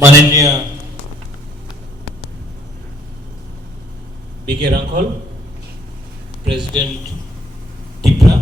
माननीय B.K. Rankhol, President Tipra,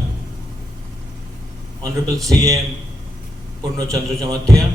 Honorable CM Purno Chandra Jamadhya,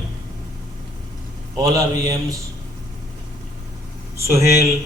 all our EMs, Sohail,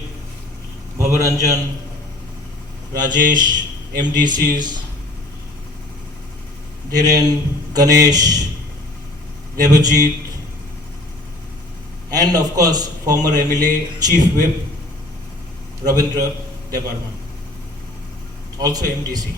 Bhavaranjan, Rajesh, MDCs, Dhiren, Ganesh, Devajit, and of course former MLA Chief Whip Ravindra Debarma, also MDC.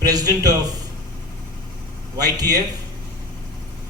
President of YTF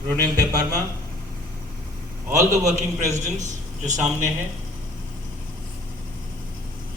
Ronel Debarma, all the working presidents जो सामने हैं,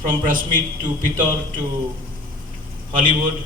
from Prasmeet to Pitor to Hollywood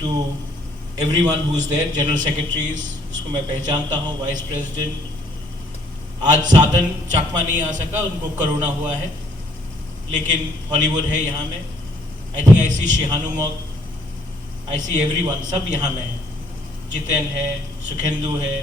to everyone who's there, general secretaries, उसको मैं पहचानता हूँ, vice president. आज साधन चाकमा नहीं आ सका, उनको कोरोना हुआ है, लेकिन हॉलीवुड है यहाँ में. आई थिंक आई सी शिहानु मॉक, आई सी एवरीवन, सब यहाँ में है. जितेन है, सुखेंदु है,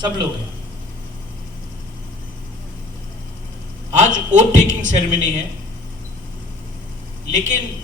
सब लोग हैं. आज ओथ टेकिंग सेरेमनी है, लेकिन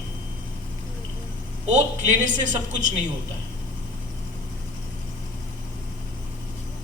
ओथ लेने से सब कुछ नहीं होता है.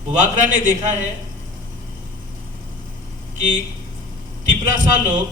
बुवागरा ने देखा है कि तिपरासा लोग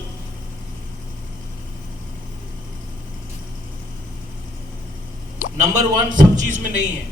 नंबर 1 सब चीज में नहीं है.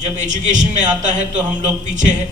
जब एजुकेशन में आता है तो हम लोग पीछे हैं.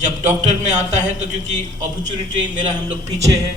जब डॉक्टर में आता है तो क्योंकि अपॉर्चुनिटी मिला हम लोग पीछे हैं.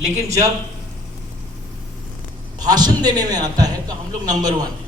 लेकिन जब भाषण देने में आता है तो हम लोग नंबर 1 है.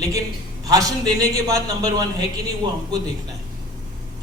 लेकिन भाषण देने के बाद नंबर 1 है कि नहीं वो हमको देखना है,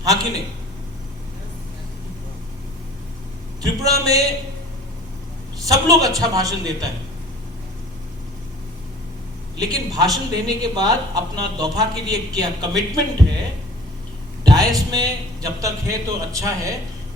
हाँ कि नहीं. त्रिपुरा में सब लोग अच्छा भाषण देता है, लेकिन भाषण देने के बाद अपना दफा के लिए क्या कमिटमेंट है. डायस में जब तक है तो अच्छा है,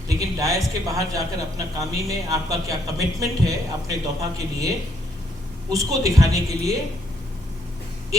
लेकिन डायस के बाहर जाकर अपना कामी में आपका क्या कमिटमेंट है अपने दफा के लिए, उसको दिखाने के लिए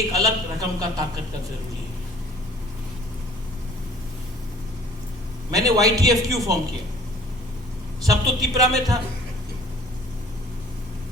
एक अलग रकम का ताकत का जरूरी है. मैंने YTF क्यों फॉर्म किया? सब तो तिपरा में था,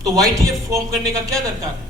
तो YTF फॉर्म करने का क्या दरकार है?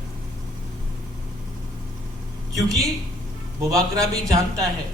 क्योंकि बुवागरा भी जानता है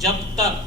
जब तक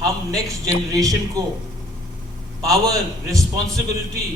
हम नेक्स्ट जनरेशन को पावर, रिस्पॉन्सिबिलिटी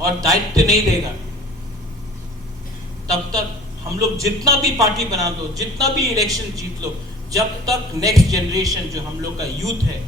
और दायित्व नहीं देगा, तब तक हम लोग जितना भी पार्टी बना दो, जितना भी इलेक्शन जीत लो, जब तक नेक्स्ट जनरेशन जो हम लोग का यूथ है,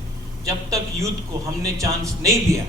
जब तक यूथ को हमने चांस नहीं दिया,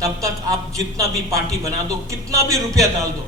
तब तक आप जितना भी पार्टी बना दो, कितना भी रुपया डाल दो,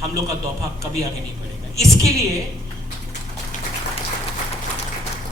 हम लोग का तोहफा कभी आगे नहीं बढ़ेगा.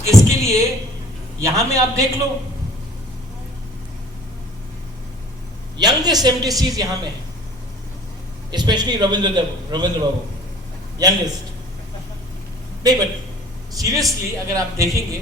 इसके लिए यहां में आप देख लो, यंगेस्ट MDCs यहां में है, स्पेशली रविंद्र बाबू, यंगेस्ट नहीं, बट सीरियसली अगर आप देखेंगे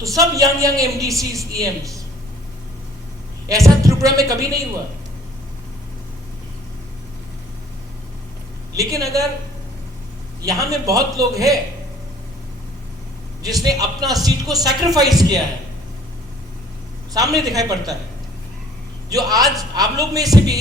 तो सब यंग MDCs, EMs. ऐसा त्रिपुरा में कभी नहीं हुआ. लेकिन अगर यहां में बहुत लोग हैं जिसने अपना सीट को सैक्रिफाइस किया है, सामने दिखाई पड़ता है. जो आज आप लोग में से भी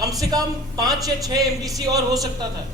कम से कम 5 या 6 MDC और हो सकता था,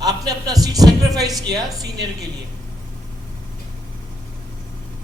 आपने अपना सीट सैक्रिफाइस किया सीनियर के लिए.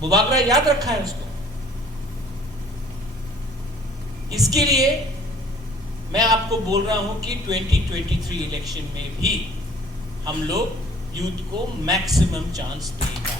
बुवागरा याद रखा है उसको. इसके लिए मैं आपको बोल रहा हूं कि 2023 इलेक्शन में भी हम लोग यूथ को मैक्सिमम चांस देगा.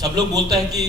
सब लोग बोलता है कि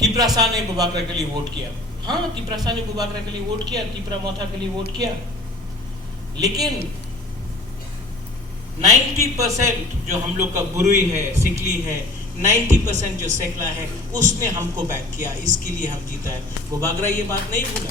तिपरासा ने बुवागरा के लिए वोट किया. हाँ, तिपरासा ने बुवागरा के लिए वोट किया, तिपरा मोथा के लिए वोट किया, लेकिन 90% जो हम लोग का बुरुई है, सिकली है, 90% जो सेकला है, उसने हमको बैक किया. इसके लिए हम जीता है. बुवागरा ये बात नहीं भूला.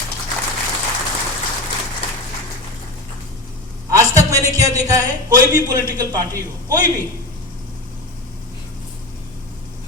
आज तक मैंने क्या देखा है, कोई भी पॉलिटिकल पार्टी हो, कोई भी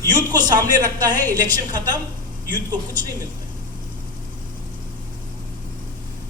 यूथ को सामने रखता है, इलेक्शन खत्म, यूथ को कुछ नहीं मिलता।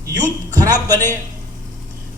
यूथ खराब बने,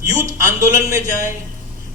यूथ आंदोलन में जाए,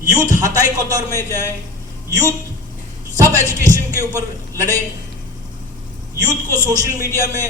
यूथ हताई कतौर में जाए, यूथ सब एजुकेशन के ऊपर लड़े, यूथ को सोशल मीडिया में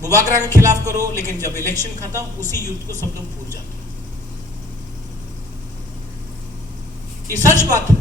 बुबागरा के खिलाफ करो, लेकिन जब इलेक्शन खत्म उसी यूथ को सब लोग भूल जाते हैं। ये सच बात है।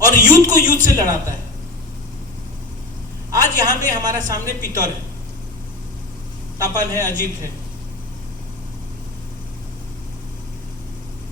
और यूथ को यूथ से लड़ाता है। आज यहां में हमारा सामने पितौर है, तपन है, अजीत है।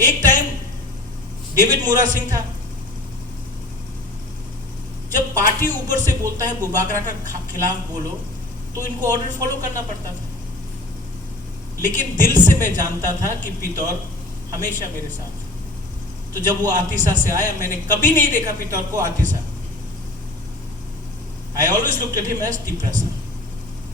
एक टाइम डेविड मोरा सिंह था, जब पार्टी ऊपर से बोलता है बुबागरा का खिलाफ बोलो, तो इनको ऑर्डर फॉलो करना पड़ता था। लेकिन दिल से मैं जानता था कि पितौर हमेशा मेरे साथ है। तो जब वो आतिशा से आया, मैंने कभी नहीं देखा पितौर को आतिशा। I always looked at him as the person.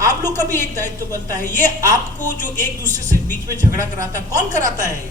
आप लोग का भी एक दायित्व बनता है। ये आपको जो एक दूसरे से बीच में झगड़ा कराता है, कौन कराता है?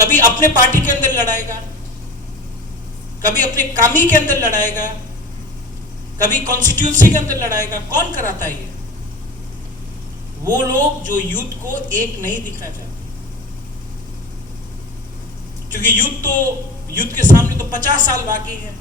कभी अपने पार्टी के अंदर लड़ाएगा, कभी अपने कामी के अंदर लड़ाएगा, कभी कॉन्स्टिट्यूंसी के अंदर लड़ाएगा। कौन कराता है ये? वो लोग जो यूथ को एक नहीं दिखना चाहते। क्योंकि यूथ के सामने तो 50 साल बाकी है।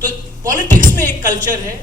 तो पॉलिटिक्स में एक कल्चर है,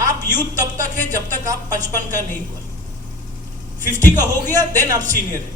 आप यूथ तब तक है जब तक आप 55 का नहीं हुआ। 50 का हो गया देन आप सीनियर है।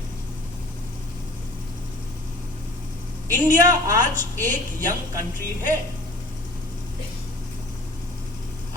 इंडिया आज एक यंग कंट्री है।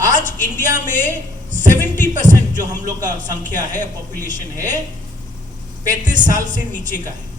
आज इंडिया में 70% जो हम लोग का संख्या है, पॉपुलेशन है, 35 साल से नीचे का है।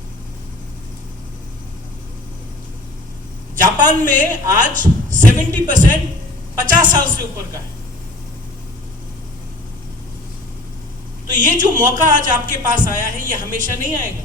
जापान में आज 70% 50 साल से ऊपर का है। तो ये जो मौका आज आपके पास आया है, ये हमेशा नहीं आएगा।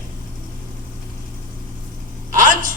आज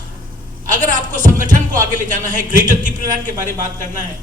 अगर आपको संगठन को आगे ले जाना है, ग्रेटर त्रिपुरालैंड के बारे में बात करना है,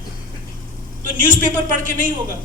तो न्यूज़पेपर पढ़ के नहीं होगा।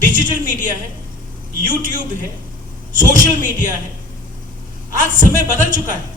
डिजिटल मीडिया है, यूट्यूब है, सोशल मीडिया है। आज समय बदल चुका है।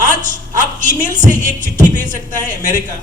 आज आप ईमेल से एक चिट्ठी भेज सकता है अमेरिका,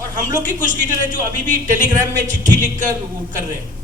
और हम लोग के कुछ लीडर है जो अभी भी टेलीग्राम में चिट्ठी लिखकर वो कर रहे हैं।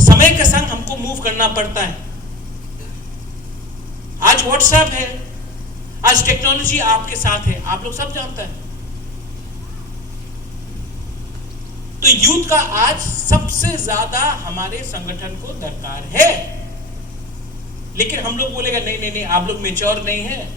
समय के संग हमको मूव करना पड़ता है। आज व्हाट्सएप है, आज टेक्नोलॉजी आपके साथ है, आप लोग सब जानते हैं। तो यूथ का आज सबसे ज्यादा हमारे संगठन को दरकार है। लेकिन हम लोग बोलेगा नहीं नहीं नहीं, आप लोग मैच्योर नहीं है,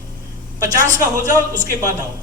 50 का हो जाओ उसके बाद आओ।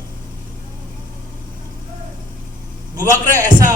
बुबागरा ऐसा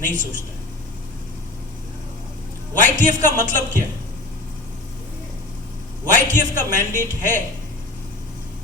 नहीं सोचता। YTF का मतलब क्या है? YTF का मैंडेट है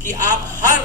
कि आप हर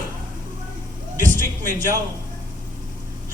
डिस्ट्रिक्ट में जाओ,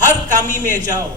हर कामी में जाओ,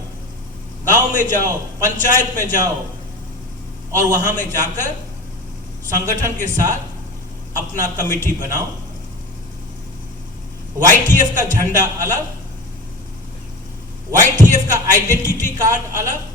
गांव में जाओ, पंचायत में जाओ, और वहां में जाकर संगठन के साथ अपना कमेटी बनाओ। YTF का झंडा अलग, YTF का आइडेंटिटी कार्ड अलग,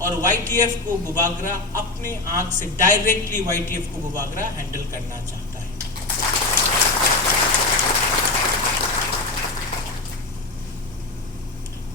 और YTF को बुबागरा अपने आंख से डायरेक्टली YTF को बुबागरा हैंडल करना चाहता है।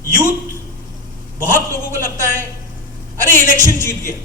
यूथ, बहुत लोगों को लगता है अरे इलेक्शन जीत गया,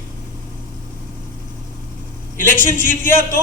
इलेक्शन जीत गया तो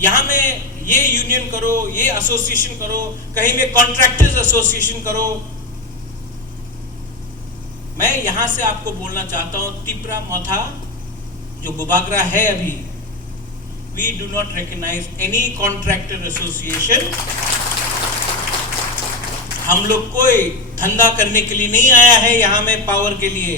यहां में ये यूनियन करो, ये एसोसिएशन करो, कहीं में कॉन्ट्रैक्टर्स एसोसिएशन करो। मैं यहां से आपको बोलना चाहता हूं, त्रिपुरा मोथा जो बुबागरा है अभी, we do not recognise any contractor association. हम लोग कोई धंधा करने के लिए नहीं आया है यहां में, पावर के लिए।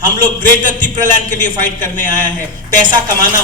हम लोग ग्रेटर त्रिपुरालैंड के लिए फाइट करने आया है। पैसा कमाना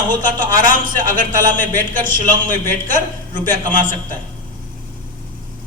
होता तो आराम से अगरतला में बैठकर, शिलोंग में बैठकर रुपया कमा सकता है।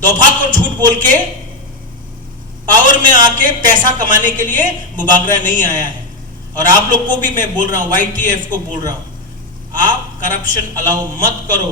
दोभाग को झूठ बोल के पावर में आके पैसा कमाने के लिए बुबागरा नहीं आया है। और आप लोग को भी मैं बोल रहा हूं, YTF को बोल रहा हूं, आप करप्शन अलाउ मत करो।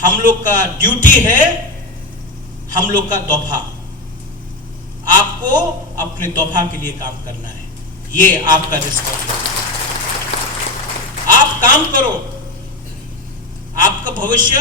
हम लोग का ड्यूटी है, हम लोग का तोहफा। आपको अपने तोहफा के लिए काम करना है, ये आपका रिस्पॉन्सिबिलिटी। आप काम करो, आपका भविष्य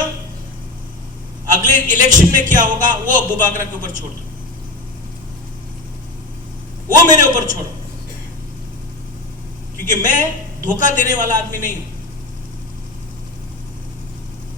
अगले इलेक्शन में क्या होगा वो अबू बाकरा के ऊपर छोड़ दो, वो मेरे ऊपर छोड़ो, क्योंकि मैं धोखा देने वाला आदमी नहीं हूं।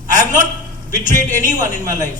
I have not betrayed anyone in my life.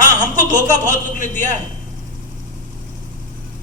हां, हमको धोखा बहुत लोग ने दिया है,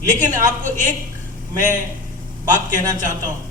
लेकिन आपको एक मैं बात कहना चाहता हूं।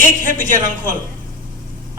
एक है Vijay Hrangkhawl,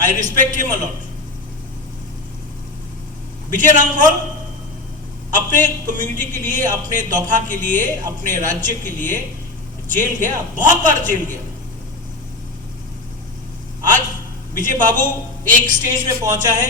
I respect him a lot. Vijay Hrangkhawl अपने कम्युनिटी के लिए, अपने दफा के लिए, अपने राज्य के लिए जेल गया, बहुत बार जेल गया। आज विजय बाबू एक स्टेज में पहुंचा है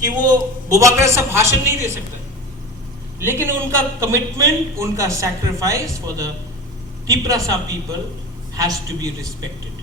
कि वो बुबाकरा से भाषण नहीं दे सकता, लेकिन उनका कमिटमेंट, उनका sacrifice for the Tiprasa people has to be respected.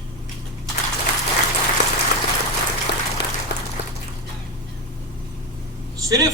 सिर्फ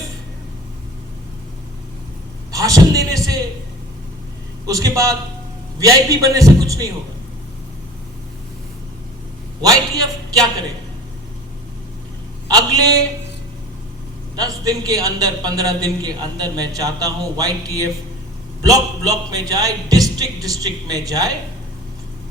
भाषण देने से, उसके बाद वीआईपी बनने से कुछ नहीं होगा। वाईटीएफ क्या करेगा? अगले 10 दिन के अंदर, 15 दिन के अंदर मैं चाहता हूं वाईटीएफ ब्लॉक ब्लॉक में जाए, डिस्ट्रिक्ट डिस्ट्रिक्ट में जाए।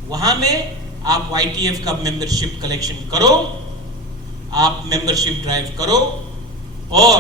वहां में आप वाईटीएफ का मेंबरशिप कलेक्शन करो, आप मेंबरशिप ड्राइव करो, और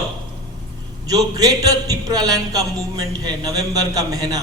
जो ग्रेटर तिपरालैंड का मूवमेंट है, नवंबर का महीना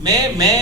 में मैं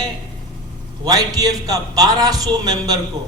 वाईटीएफ का 1200 मेंबर को,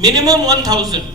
मिनिमम 1000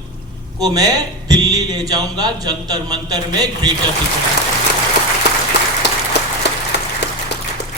को मैं दिल्ली ले जाऊंगा, जंतर मंतर में ग्रेटर तिपरालैंड।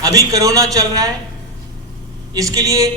अभी कोरोना चल रहा है, इसके लिए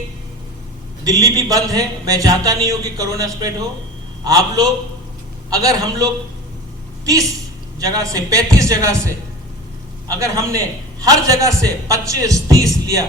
दिल्ली भी बंद है। मैं चाहता नहीं हूं कि कोरोना स्प्रेड हो। आप लोग, अगर हम लोग 30 जगह से, 35 जगह से, अगर हमने हर जगह से 25-30 लिया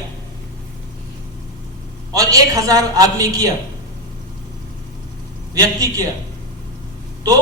और 1000 आदमी किया, व्यक्ति किया, तो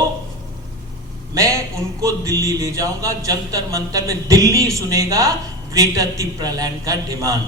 मैं उनको दिल्ली ले जाऊंगा, जंतर मंतर में दिल्ली सुनेगा ग्रेटर तिपरालैंड का डिमांड।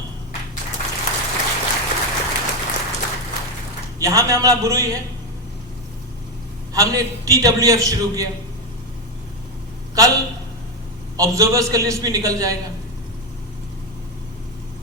यहां में हमारा बुरुई है, हमने TWF शुरू किया। कल ऑब्जर्वर्स का लिस्ट भी निकल जाएगा।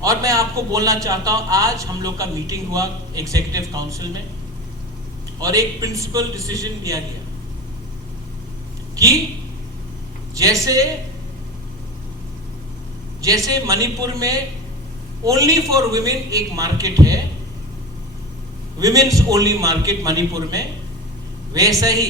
और मैं आपको बोलना चाहता हूं, आज हम लोग का मीटिंग हुआ एग्जीक्यूटिव काउंसिल में, और एक प्रिंसिपल डिसीजन लिया गया कि जैसे मणिपुर में ओनली फॉर विमेन एक मार्केट है, विमेन्स ओनली मार्केट मणिपुर में, वैसे ही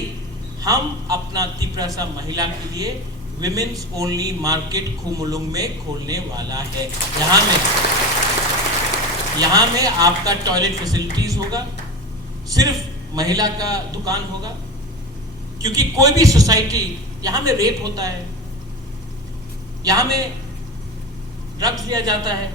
हम अपना तिपरासा महिला के लिए विमेन्स ओनली मार्केट खुमुलुंग में खोलने वाला है। यहां में आपका टॉयलेट फैसिलिटीज होगा, सिर्फ महिला का दुकान होगा, क्योंकि कोई भी सोसाइटी, यहां में रेप होता है, यहां में ड्रग्स लिया जाता है,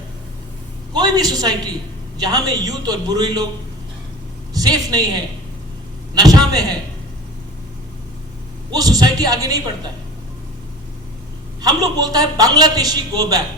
कोई भी सोसाइटी जहां में यूथ और बुरुई लोग सेफ नहीं है, नशा में है, वो सोसाइटी आगे नहीं बढ़ता है। हम लोग बोलता है Bangladeshi go back,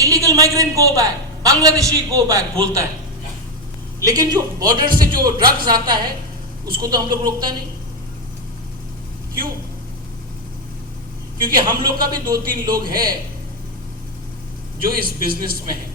illegal migrant go back, Bangladeshi go back बोलता है, लेकिन जो बॉर्डर से जो ड्रग्स आता है उसको तो हम लोग रोकता नहीं। क्यों? क्योंकि हम लोग का भी 2-3 लोग हैं जो इस बिजनेस में है।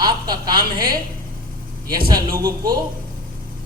आपका काम है ऐसा लोगों को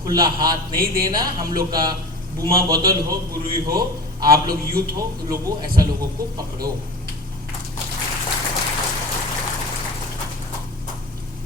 खुला हाथ नहीं देना। हम लोग का बुमा बदल हो, बुरुई हो, आप लोग यूथ हो, लोगों ऐसा लोगों को पकड़ो।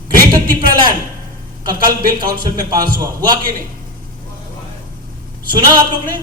ग्रेटर तिपरालैंड का कल बिल काउंसिल में पास हुआ कि नहीं? सुना आप लोग ने?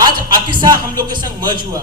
आज आतिशा हम लोग के संग मर्ज हुआ,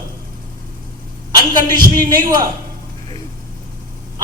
अनकंडीशनली नहीं हुआ।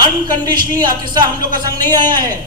अनकंडीशनली आतिशा हम लोग का संग नहीं आया है।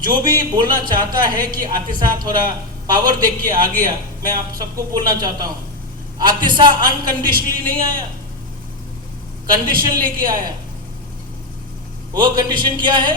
जो भी बोलना चाहता है कि आतिशा थोड़ा पावर देख के आ गया, मैं आप सबको बोलना चाहता हूं, आतिशा अनकंडीशनली नहीं आया, कंडीशन लेके आया। वो कंडीशन क्या है?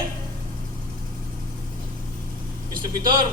मिस्टर पितौर,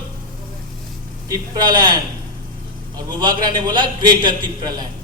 तिप्रालैंड, और बुबागरा ने बोला ग्रेटर तिप्रालैंड।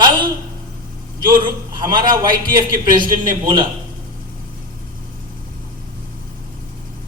कल जो हमारा YTF के प्रेसिडेंट ने बोला,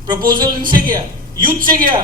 प्रपोजल इनसे गया, यूथ से गया,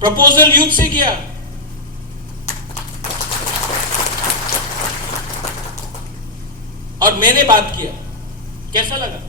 प्रपोजल यूथ से गया। और मैंने बात किया, कैसा लगा?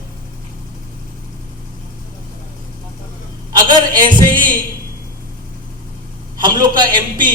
अगर ऐसे ही हम लोग का MP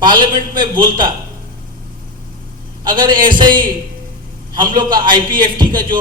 पार्लियामेंट में बोलता, अगर ऐसे ही हम लोग का IPFT का जो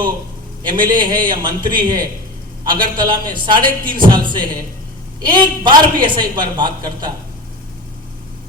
MLA है या मंत्री है अगरतला में 3.5 साल से है, एक बार भी ऐसा एक बार बात करता,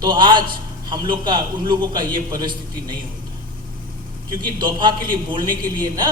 तो आज हम लोग का, उन लोगों का ये परिस्थिति नहीं होता। क्योंकि दफा के लिए बोलने के लिए ना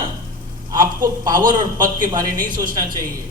आपको पावर और पद के बारे नहीं सोचना चाहिए।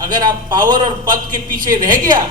अगर आप पावर और पद के पीछे रह गया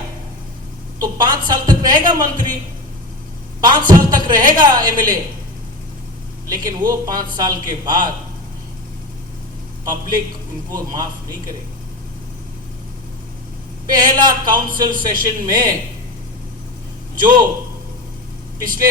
तो 5 साल तक रहेगा मंत्री, 5 साल तक रहेगा MLA, लेकिन वो 5 साल के बाद पब्लिक उनको माफ नहीं करेगी। पहला काउंसिल सेशन में जो पिछले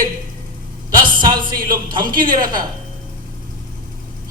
10 साल से ये लोग धमकी दे रहा था,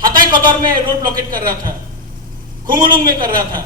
हताई कदर में रोड ब्लॉकेट कर रहा था, खुमुलुंग में कर रहा था,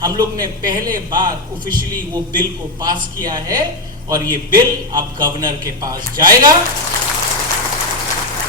हम लोग ने पहले बार ऑफिशियली वो बिल को पास किया है और ये बिल अब गवर्नर के पास जाएगा।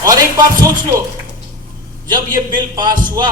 और एक बात सोच लो, जब ये बिल पास हुआ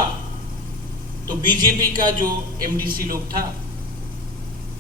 तो बीजेपी का जो MDC लोग था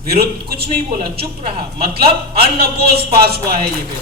विरुद्ध कुछ नहीं बोला, चुप रहा, मतलब अनअपोज पास हुआ है ये बिल।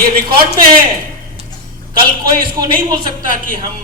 ये रिकॉर्ड में है, कल कोई इसको नहीं बोल सकता कि हम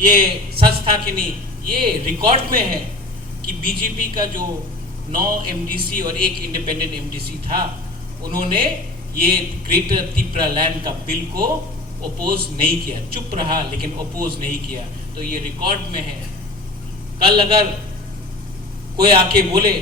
ये सच था कि नहीं। ये रिकॉर्ड में है कि बीजेपी का जो 9 MDC और 1 इंडिपेंडेंट MDC था, उन्होंने ये ग्रेटर तिप्रालैंड का बिल को ओपोज नहीं किया, चुप रहा लेकिन ओपोज नहीं किया। तो ये रिकॉर्ड में है। कल अगर कोई आके बोले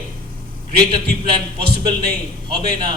ग्रेटर तिप्रालैंड पॉसिबल नहीं, होबे ना,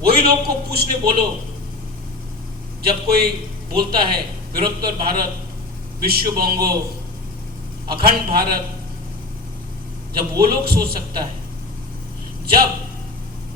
वही लोग को पूछने बोलो, जब कोई बोलता है बृहत्तर भारत, विश्व बंगो, अखंड भारत, जब वो लोग सोच सकता है, जब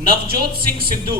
नवजोत सिंह सिद्धू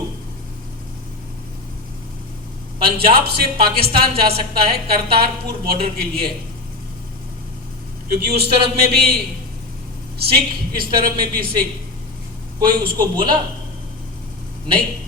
पंजाब से पाकिस्तान जा सकता है करतारपुर बॉर्डर के लिए, क्योंकि उस तरफ में भी सिख, इस तरफ में भी सिख, कोई उसको बोला नहीं।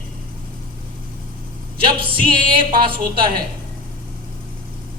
जब CAA पास होता है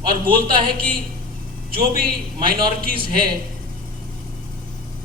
और बोलता है कि जो भी माइनॉरिटीज है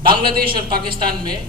बांग्लादेश और पाकिस्तान में,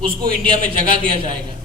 उसको इंडिया में जगह दिया जाएगा,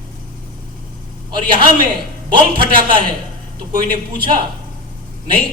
और यहां में बम फटाता है, तो कोई ने पूछा नहीं?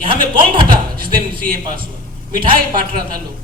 यहां में बम फटा जिस दिन CAA पास हुआ, मिठाई बांट रहा था लोग,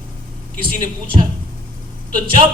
किसी ने पूछा? तो जब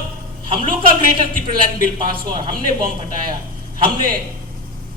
हम लोग का ग्रेटर तिप्रालैंड बिल पास हुआ, हमने बम फटाया, हमने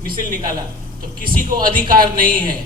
मिसाइल निकाला, तो किसी को अधिकार नहीं है,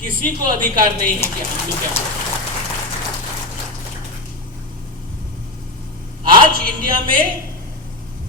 किसी को अधिकार नहीं है कि हम लोग क्या करें। आज इंडिया में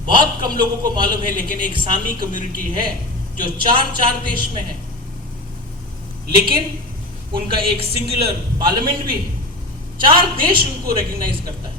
बहुत कम लोगों को मालूम है, लेकिन एक सामी कम्युनिटी है जो 4 देश में है, लेकिन उनका एक सिंगुलर पार्लियामेंट भी है, 4 देश उनको रिकॉग्नाइज करता है।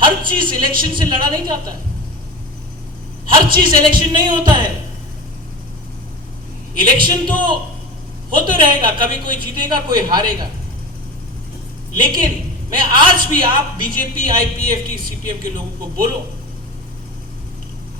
हर चीज इलेक्शन से लड़ा नहीं जाता है, हर चीज इलेक्शन नहीं होता है। इलेक्शन तो होते रहेगा, कभी कोई जीतेगा कोई हारेगा, लेकिन मैं आज भी आप बीजेपी, IPFT, CPM के लोगों को बोलो,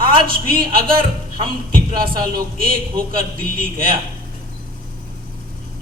आज भी अगर हम तिपरासा लोग एक होकर दिल्ली गया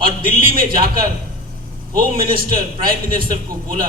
और दिल्ली में जाकर होम मिनिस्टर, प्राइम मिनिस्टर को बोला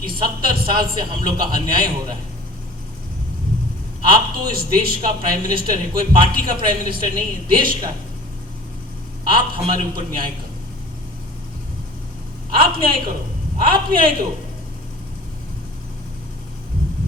कि 70 साल से हम लोग का अन्याय हो रहा है, आप तो इस देश का प्राइम मिनिस्टर है, कोई पार्टी का प्राइम मिनिस्टर नहीं है, देश का है, आप हमारे ऊपर न्याय करो, आप न्याय करो, आप न्याय दो।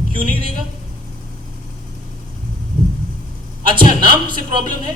क्यों नहीं देगा? अच्छा, नाम से प्रॉब्लम है,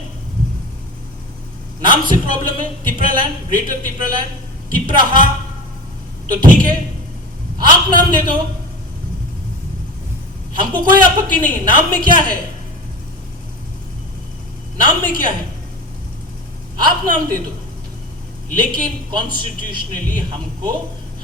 नाम से प्रॉब्लम है, तिप्रालैंड, ग्रेटर तिप्रालैंड, तिप्राहा, तो ठीक है, आप नाम दे दो, हमको कोई आपत्ति नहीं। नाम में क्या है? नाम में क्या है? आप नाम दे दो, लेकिन कॉन्स्टिट्यूशनली हमको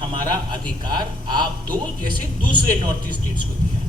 हमारा अधिकार आप दो, जैसे दूसरे नॉर्थ ईस्ट स्टेट्स को दिया है।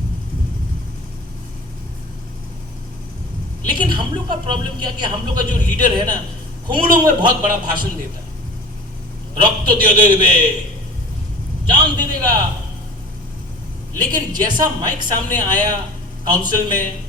लेकिन हम लोग का प्रॉब्लम क्या कि हम लोग का जो लीडर है ना, खूणों में बहुत बड़ा भाषण देता है, रक्त दे देवे, जान दे देगा। लेकिन जैसा माइक सामने आया काउंसिल में,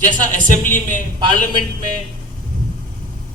जैसा असेंबली में, पार्लियामेंट में,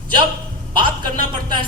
जब बात करना पड़ता है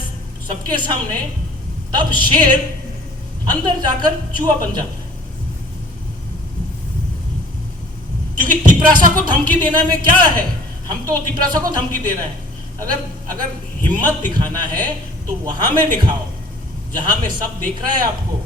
सबके सामने, तब शेर अंदर जाकर चूहा बन जाता है। क्योंकि तिपरासा को धमकी देने में क्या है, हम तो तिपरासा को धमकी दे रहे हैं। अगर हिम्मत दिखाना है तो वहां में दिखाओ जहां में सब देख रहा है आपको।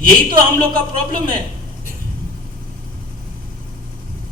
यही तो हम लोग का प्रॉब्लम है।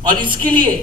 और इसके लिए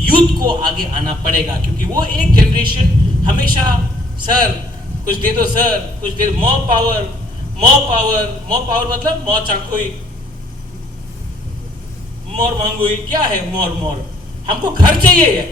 यूथ को आगे आना पड़ेगा, क्योंकि वो एक जनरेशन हमेशा सर कुछ दे दो, सर कुछ दे दो, more power, more power, more power मतलब मोर चाकोई, मोर मांगोई। क्या है मोर? मोर हमको घर चाहिए,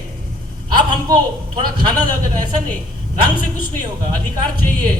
आप हमको थोड़ा खाना ज्यादा देना, ऐसा नहीं, रंग से कुछ नहीं होगा, अधिकार चाहिए।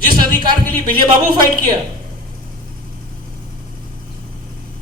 जिस अधिकार के लिए विजय बाबू फाइट किया,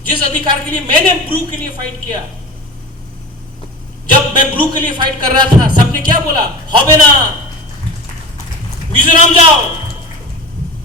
जिस अधिकार के लिए मैंने ब्रू के लिए फाइट किया, जब मैं ब्रू के लिए फाइट कर रहा था, सबने क्या बोला? होबे ना, मिजोरम जाओ,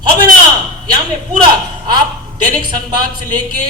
होबे ना। यहां में पूरा आप दैनिक संवाद से लेके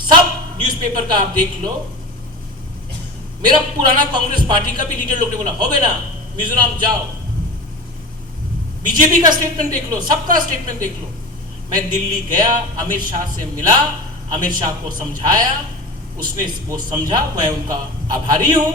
सब न्यूज़पेपर का आप देख लो, मेरा पुराना कांग्रेस पार्टी का भी लीडर लोग ने बोला होबे ना, मिजोरम जाओ। बीजेपी का स्टेटमेंट देख लो, सबका स्टेटमेंट देख लो। मैं दिल्ली गया, अमित शाह से मिला, अमित शाह को समझाया, उसने वो समझा, मैं उनका आभारी हूं।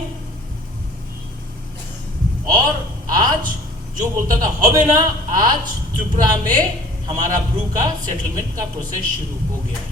और आज जो बोलता था होबे ना, आज त्रिपुरा में हमारा ब्रू का सेटलमेंट का प्रोसेस शुरू हो गया है।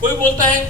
कोई बोलता है,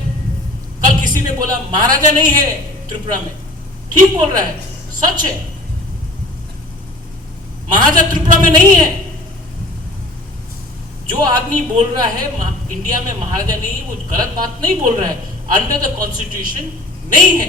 कल किसी ने बोला महाराजा नहीं है त्रिपुरा में, ठीक बोल रहा है, सच है, महाराजा त्रिपुरा में नहीं है। जो आदमी बोल रहा है इंडिया में महाराजा नहीं, वो गलत बात नहीं बोल रहा है, अंडर द कॉन्स्टिट्यूशन नहीं है।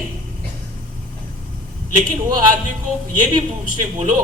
लेकिन वो आदमी को ये भी पूछने बोलो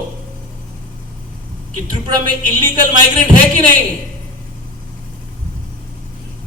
कि त्रिपुरा में इलीगल माइग्रेंट है कि नहीं,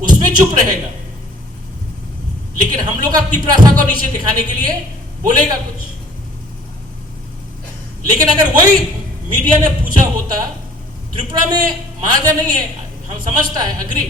उसमें चुप रहेगा। लेकिन हम लोग का तिपरासा को नीचे दिखाने के लिए बोलेगा कुछ। लेकिन अगर वही मीडिया ने पूछा होता त्रिपुरा में महाराजा नहीं है, हम समझता है, अग्री,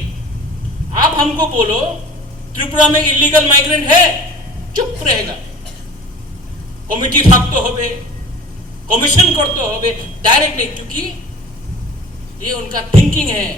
आप हमको बोलो त्रिपुरा में इलीगल माइग्रेंट है, चुप रहेगा। कमिटी থাকতে হবে, कमीशन करते হবে, डायरेक्ट नहीं, क्योंकि ये उनका थिंकिंग है।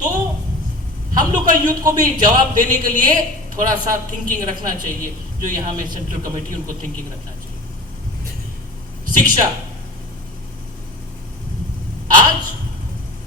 तो हम लोग का यूथ को भी जवाब देने के लिए थोड़ा सा थिंकिंग रखना चाहिए, जो यहां में सेंट्रल कमेटी उनको थिंकिंग रखना चाहिए। शिक्षा, आज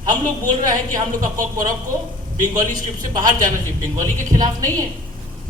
हम लोग बोल रहे हैं कि हम लोग का कॉक बरॉक को बंगाली स्क्रिप्ट से बाहर जाना चाहिए। बंगाली के खिलाफ नहीं है,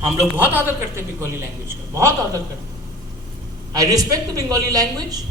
हम लोग बहुत आदर करते हैं बंगाली लैंग्वेज का, बहुत आदर करते हैं। I respect the Bengali language.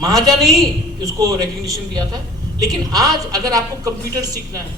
महाराजा ने ही उसको रिकग्निशन दिया था। लेकिन आज अगर आपको कंप्यूटर सीखना है,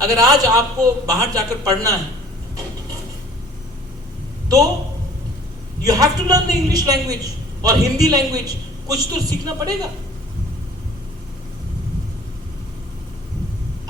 अगर आज आपको बाहर जाकर पढ़ना है, तो you have to learn the English language और हिंदी लैंग्वेज, कुछ तो सीखना पड़ेगा।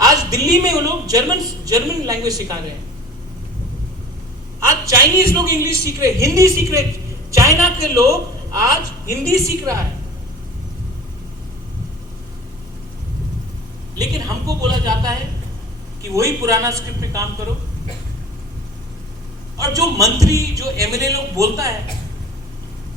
आज दिल्ली में वो लोग जर्मन लैंग्वेज सिखा रहे हैं। आज चाइनीज लोग इंग्लिश सीख रहे, हिंदी सीख रहे, चाइना के लोग आज हिंदी सीख रहा है। लेकिन हमको बोला जाता है कि वही पुराना स्क्रिप्ट में काम करो। और जो मंत्री, जो एमएलए लोग बोलता है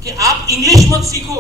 कि आप इंग्लिश मत सीखो,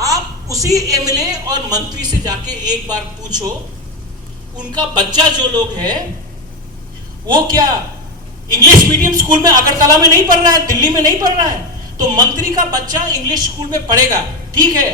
आप उसी एमएलए और मंत्री से जाके एक बार पूछो, उनका बच्चा जो लोग है वो क्या इंग्लिश मीडियम स्कूल में अगरतला में नहीं पढ़ रहा है, दिल्ली में नहीं पढ़ रहा है? तो मंत्री का बच्चा इंग्लिश स्कूल में पढ़ेगा, ठीक है।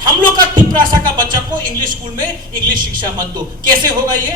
हम लोग का तिपरासा का बच्चा को इंग्लिश स्कूल में इंग्लिश शिक्षा मत दो, कैसे होगा ये?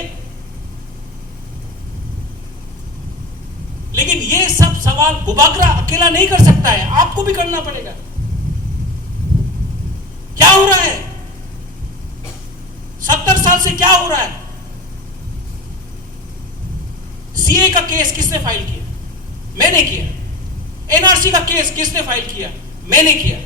लेकिन ये सब सवाल बुबाकरा अकेला नहीं कर सकता है, आपको भी करना पड़ेगा। क्या हो रहा है? से क्या हो रहा है? सीए का केस किसने फाइल किया? मैंने किया। एनआरसी का केस किसने फाइल किया? मैंने किया।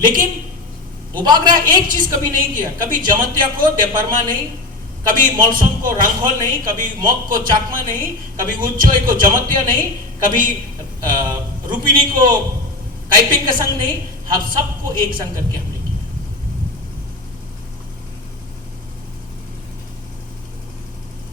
लेकिन उपागरा एक चीज कभी नहीं किया, कभी जमतिया को देपरमा नहीं, कभी मॉलसोम को रंगहोल नहीं, कभी मोक को चाकमा नहीं, कभी उच्चोय को जमतिया नहीं, कभी रूपिनी को काइपिंग का संग नहीं, हम सबको एक संग करके हमने किया।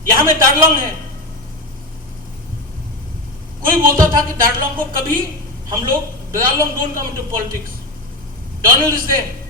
यहां में दार्लोंग है। कोई बोलता था कि दार्लोंग को कभी हम लोग, Darlong don't come into politics, Donald is there.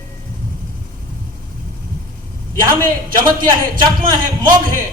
यहां में जमतिया है, चकमा है, मोग है,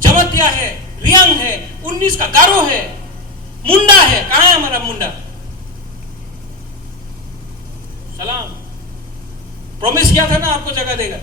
जमतिया है, रियांग है, 19 का गारो है, मुंडा है। कहां है हमारा मुंडा? सलाम, प्रॉमिस किया था ना आपको जगह देगा,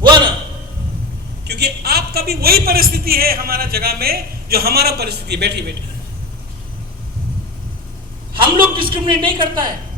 हुआ ना? क्योंकि आपका भी वही परिस्थिति है हमारा जगह में जो हमारा परिस्थिति है। बैठिए बैठिए, हम लोग डिस्क्रिमिनेट नहीं करता है,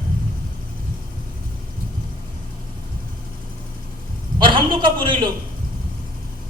और हम लोग का बुरे लोग,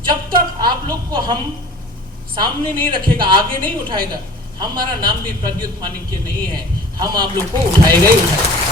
जब तक आप लोग को हम सामने नहीं रखेगा, आगे नहीं उठाएगा, हमारा नाम भी प्रद्युत माणिक्य नहीं है, हम आप लोग को उठाएगा ही उठाएगा।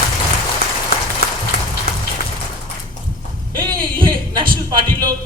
ये नेशनल पार्टी लोग,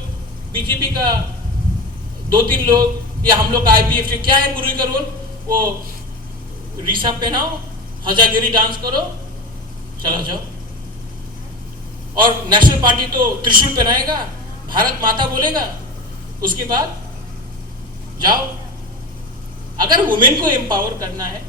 बीजेपी का 2-3 लोग, या हम लोग का आईपीएफ, क्या है बुरी का रोल? वो रीसा पहनाओ, हजागिरी डांस करो, चला जाओ। और नेशनल पार्टी तो त्रिशूल पहनाएगा, भारत माता बोलेगा, उसके बाद जाओ। अगर वुमेन को एम्पावर करना है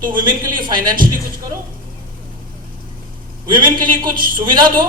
तो वुमेन के लिए फाइनेंशियली कुछ करो, वुमेन के लिए कुछ सुविधा दो।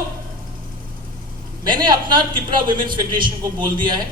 मैंने अपना त्रिपुरा वुमेन्स फेडरेशन को बोल दिया है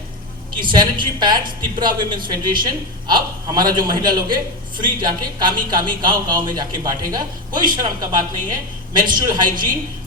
कि sanitary pads Tripura women's federation अब हमारा जो महिला लोग है फ्री जाके कामी गांव-गांव में जाके बांटेगा। कोई शर्म का बात नहीं है। मेंस्ट्रुअल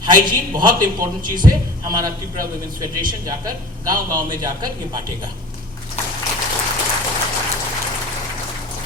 हाइजीन बहुत इंपॉर्टेंट चीज है। हमारा त्रिपुरा वुमेन्स फेडरेशन जाकर गांव-गांव में जाकर ये बांटेगा।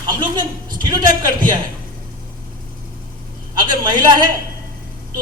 हम लोग ने स्टीरियोटाइप कर दिया है, अगर महिला है तो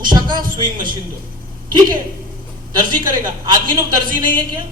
उषा का स्विंग मशीन दो, ठीक है, दर्जी करेगा। आदमी लोग दर्जी नहीं है क्या?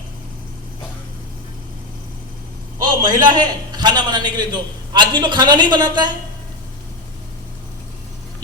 ओ महिला है, खाना बनाने के लिए दो। आदमी लोग खाना नहीं बनाता है।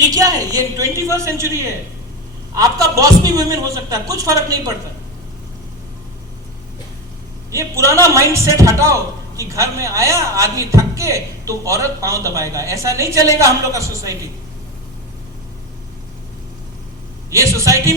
ये क्या है? ये 21st सेंचुरी है। आपका बॉस भी वुमेन हो सकता है, कुछ फर्क नहीं पड़ता। ये पुराना माइंडसेट हटाओ कि घर में आया आदमी थक के तो औरत पांव दबाएगा। ऐसा नहीं चलेगा हम लोग का सोसाइटी। ये सोसाइटी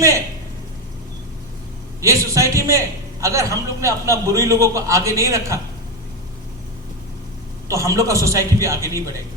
में अगर हम लोग ने अपना बुरी लोगों को आगे नहीं रखा तो हम लोग का सोसाइटी भी आगे नहीं बढ़ेगा।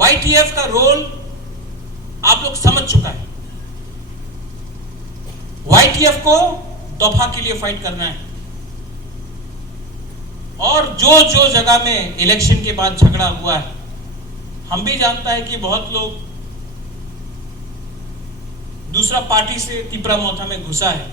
YTF का रोल आप लोग समझ चुका है। YTF को दफा के लिए फाइट करना है, और जो जगह में इलेक्शन के बाद झगड़ा हुआ है, हम भी जानता है कि बहुत लोग दूसरा पार्टी से त्रिपुरा मोथा में घुसा है,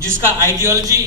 जिसका आइडियोलॉजी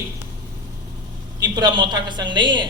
त्रिपुरा मोथा का संग नहीं है,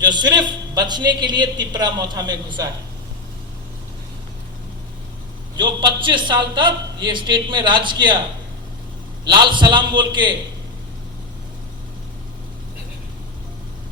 जो सिर्फ बचने के लिए त्रिपुरा मोथा में घुसा है, जो 25 साल तक ये स्टेट में राज किया लाल सलाम बोल के।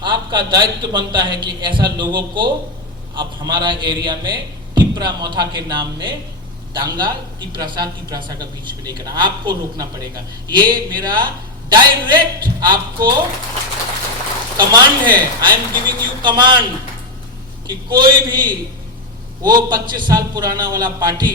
आपका दायित्व बनता है कि ऐसा लोगों को आप हमारा एरिया में त्रिपुरा मोथा के नाम में दांगा तिपरासा का बीच में नहीं करना, आपको रोकना पड़ेगा। ये मेरा डायरेक्ट आपको कमांड है। I am giving you command कि कोई भी वो 25 साल पुराना वाला पार्टी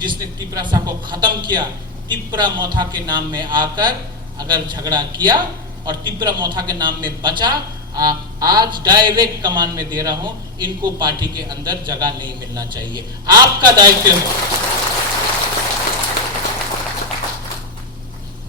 जिसने तिपरासा को खत्म किया, त्रिपुरा मोथा के नाम में आकर अगर झगड़ा किया और त्रिपुरा मोथा के नाम में बचा, आज डायरेक्ट कमांड में दे रहा हूं, इनको पार्टी के अंदर जगह नहीं मिलना चाहिए। आपका दायित्व है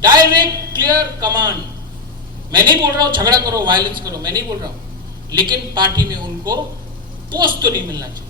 डायरेक्ट क्लियर कमांड। मैं नहीं बोल रहा हूं झगड़ा करो, वायलेंस करो, मैं नहीं बोल रहा हूं, लेकिन पार्टी में उनको पोस्ट तो नहीं मिलना चाहिए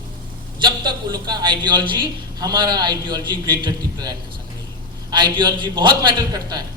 जब तक उन लोग का आइडियोलॉजी, हमारा आइडियोलॉजी ग्रेटर त्रिपुरा के संग नहीं। आइडियोलॉजी बहुत मैटर करता है।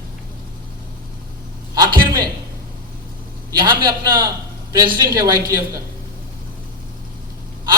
आखिर में यहां में अपना प्रेसिडेंट है YTF का,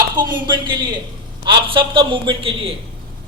आपको मूवमेंट के लिए, आप सबका मूवमेंट के लिए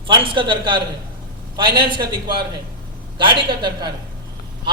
फंड्स का दरकार है, फाइनेंस का दरकार है, गाड़ी का दरकार है।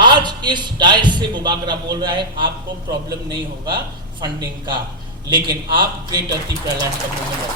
आज इस डाइस से बुबागरा बोल रहा है आपको प्रॉब्लम नहीं होगा फंडिंग का, लेकिन आप ग्रेटर त्रिपुरा लैंड का मूवमेंट।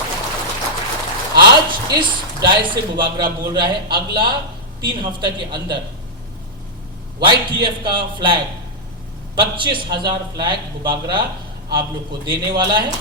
आज इस डाइस से बुबागरा बोल रहा है अगला 3 हफ्ते के अंदर YTF का फ्लैग 25,000 फ्लैग बुबागरा आप लोग को देने वाला है।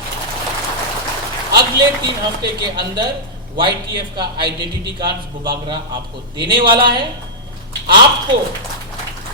अगले 3 हफ्ते के अंदर YTF का आइडेंटिटी कार्ड बुबागरा आपको देने वाला है। आपको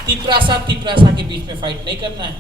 तिपरासा के बीच में फाइट नहीं करना है,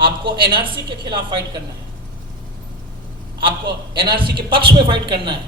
आपको NRC के खिलाफ फाइट करना है, आपको NRC के पक्ष में फाइट करना है,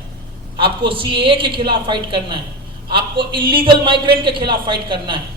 आपको CAA के खिलाफ फाइट करना है, आपको इलीगल माइग्रेंट के खिलाफ फाइट करना है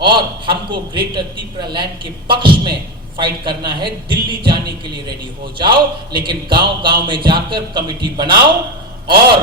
और हमको ग्रेटर त्रिपुरा लैंड के पक्ष में फाइट करना है। दिल्ली जाने के लिए रेडी हो जाओ, लेकिन गांव-गांव में जाकर कमेटी बनाओ और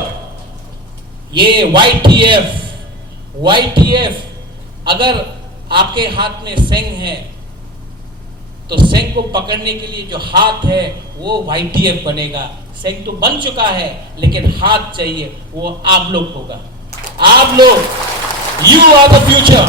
ये YTF अगर आपके हाथ में सेंग है तो सेंग को पकड़ने के लिए जो हाथ है वो YTF बनेगा। सेंग तो बन चुका है लेकिन हाथ चाहिए, वो आप लोग होगा। आप लोग, यू आर द फ्यूचर,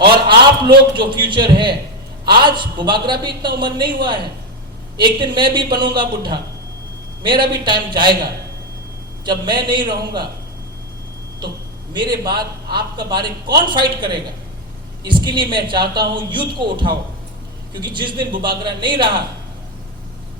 और आप लोग जो फ्यूचर है। आज बुबागरा भी इतना उम्र नहीं हुआ है, एक दिन मैं भी बनूंगा बुढ़ा, मेरा भी टाइम जाएगा। जब मैं नहीं रहूंगा तो मेरे बाद आपका बारे कौन फाइट करेगा? इसके लिए मैं चाहता हूं यूथ को उठाओ, क्योंकि जिस दिन बुबागरा नहीं रहा,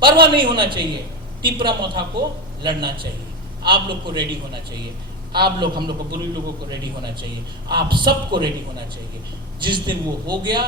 परवाह नहीं होना चाहिए, त्रिपुरा मोथा को लड़ना चाहिए। आप लोग को रेडी होना चाहिए, आप लोग, हम लोग को, बुरी लोगों को रेडी होना चाहिए, आप सबको रेडी होना चाहिए। जिस दिन वो हो गया,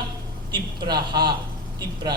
त्रिपुरा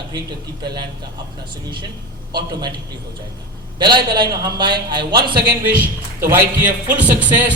ग्रेटर त्रिपुरा लैंड का अपना सोल्यूशन ऑटोमेटिकली हो जाएगा। बेलाई नो हम बाय, I once again wish the YTF full success,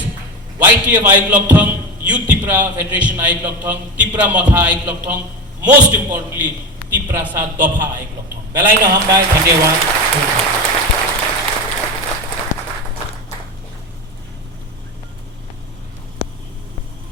YTF Aiglokthong, Youth Tripura Federation Aiglokthong, Tripura Motha Aiglokthong, most importantly Tripura Sa Dopha Aiglokthong। बेलाई नो हम बाय, धन्यवाद।